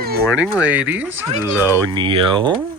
Good morning, ladies. Hello, Neil.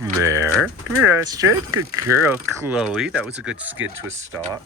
There. Come here, Astrid. Good girl, Chloe. That was a good skid to a stop.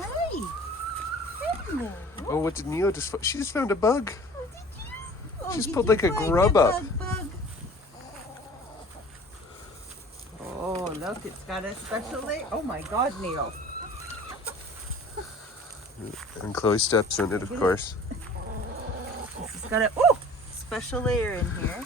Hi. Hello. Oh, what did Neo just... She just found a bug. Oh, did you? Oh, She's did pulled you like a find grub your up. bug? Oh, look, it's got a special layer. Oh my God, Neil. And Chloe steps in it, of course. This has got a special layer in here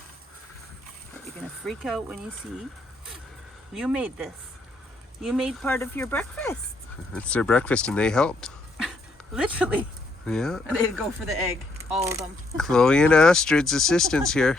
that you're gonna freak out when you see. You made this. You made part of your breakfast. It's their breakfast and they helped. Literally. Yeah. And they'd go for the egg, all of them. Chloe and Astrid's assistants here.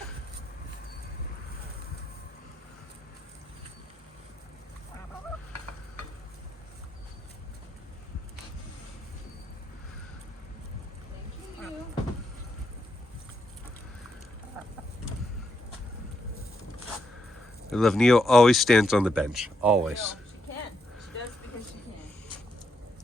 I love Neo always stands on the bench. Always. She can. She does because she can.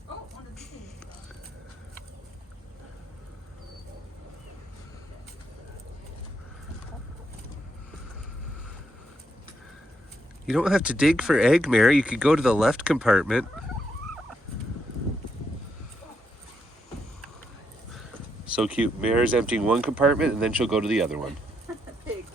Oh, one of the things. You don't have to dig for egg, Mary. You could go to the left compartment. So cute. Mary's emptying one compartment and then she'll go to the other one. Pig.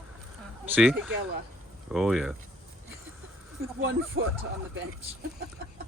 See? Pigella. Oh, yeah. With 1 foot on the bench.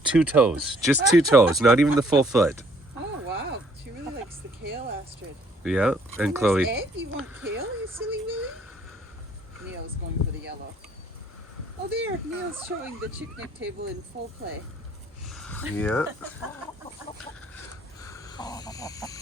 2 toes. Just 2 toes. Not even the full foot. Oh, wow. She really likes the kale, Astrid. Yeah. And Chloe. Egg? You want kale, you silly Millie? Neil's going for the yellow. Oh, there. Neil's showing the picnic table in full play. Yeah.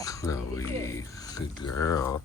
Chloe. Good girl.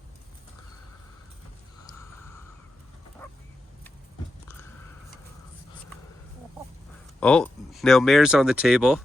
Oh, now Mare's on the table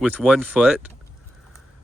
with 1 foot.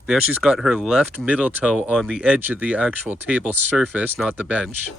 Now she's got her left middle toe on the edge of the actual table surface, not the bench.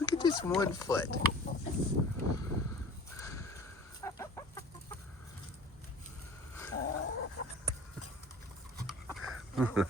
Look at this 1 foot.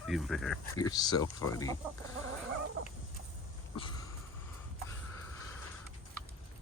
You Mare, you're so funny.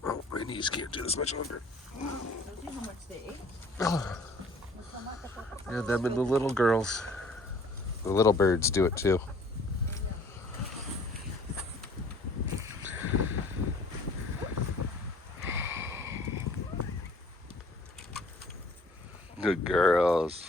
Oh, my knees can't do this much longer. How much they ate? Yeah, them and the little girls. The little birds do it too. Good girls.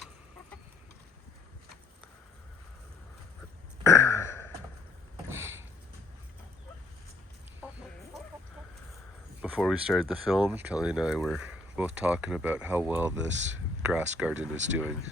Before we started the film, Kelly and I were both talking about how well this grass garden is doing.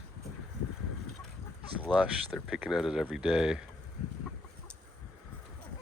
It's lush, they're picking at it every day.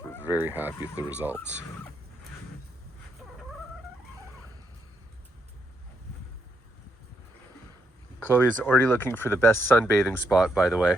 We're very happy with the results. Chloe is already looking for the best sunbathing spot, by the way.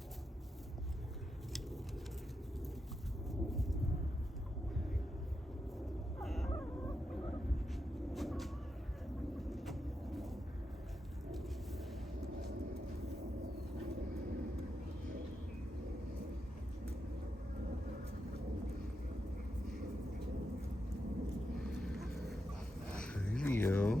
Neo.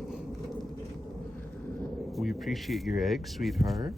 We appreciate your egg, sweetheart.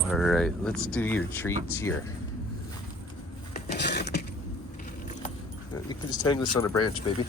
All right, let's do your treats here. You can just hang this on a branch, baby.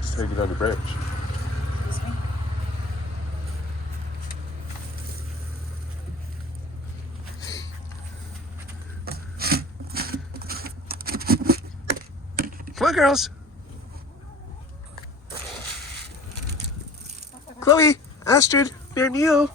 Just hang it on the branch. Come on, girls. Chloe, Astrid, Bear Neo.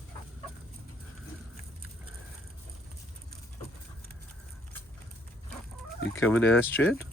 You coming, Astrid?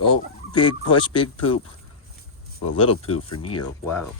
Oh, big push, big poop. Well, little poop for Neo. Wow.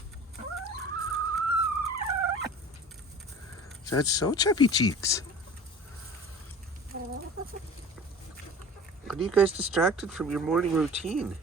That's so chubby cheeks. What are you guys distracted from your morning routine?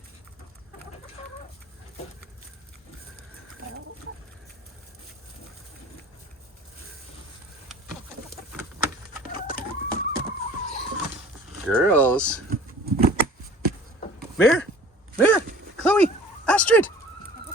Girls. Mare, Chloe, Astrid,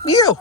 Neo.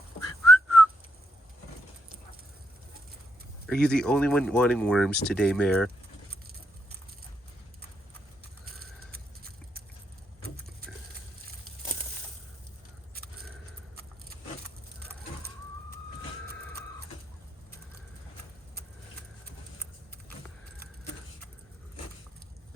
Are you the only one wanting worms today, Mare?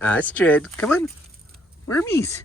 Astrid, come on. Wormies.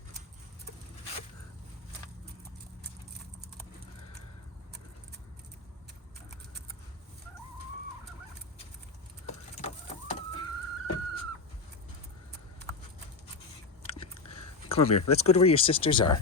Come on here. Let's go to where your sisters are.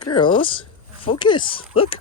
Girls, focus. Look.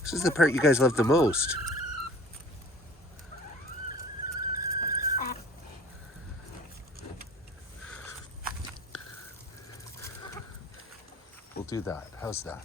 This is the part you guys love the most. We'll do that. How's that?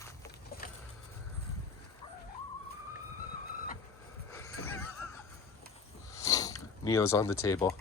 Neo's on the table.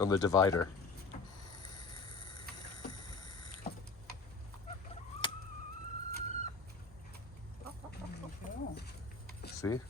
On the divider. See?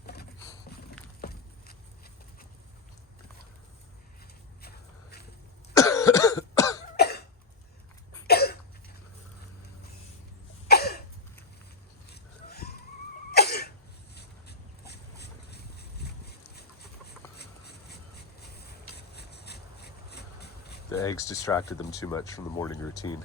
The eggs distracted them too much from the morning routine.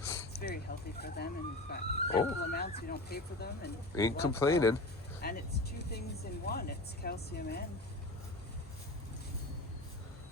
It's very healthy for them, and you've got Oh. equal amounts. You don't pay for them, and Ain't well, complaining. And it's two things in one. It's calcium and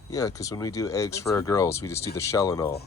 Yeah, because when we do eggs for our girls, we just do the shell and all.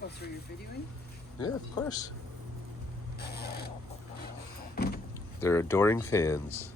go through your videoing. Yeah, of course. They're adoring fans.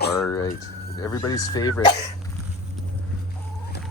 All right, and everybody's favorite.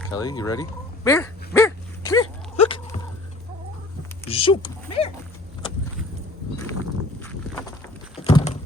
Kelly, you ready? Mare, come here, look. Zoop.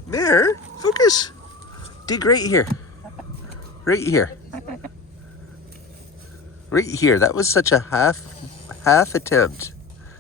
Mare, focus. Dig right here. Right here. Right here. That was such a half attempt.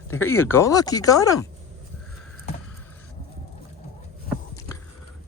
There you go. Look, you got him.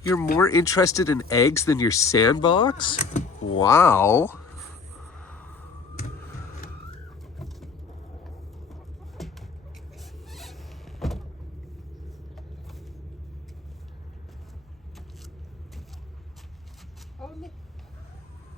You're more interested in eggs than your sandbox? Wow.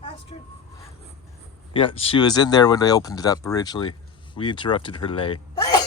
Astrid. Yeah, she was in there when I opened it up originally. We interrupted her lay. Making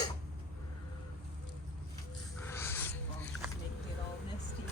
it all misty.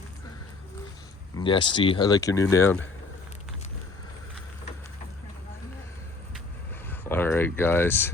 Nesty, I like your new noun. All right, guys.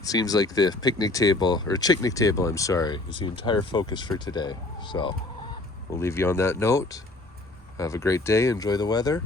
Seems like the picnic table, or chicknick table, I'm sorry, is the entire focus for today. So we'll leave you on that note. Have a great day, enjoy the weather,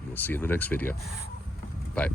and we'll see you in the next video. Bye.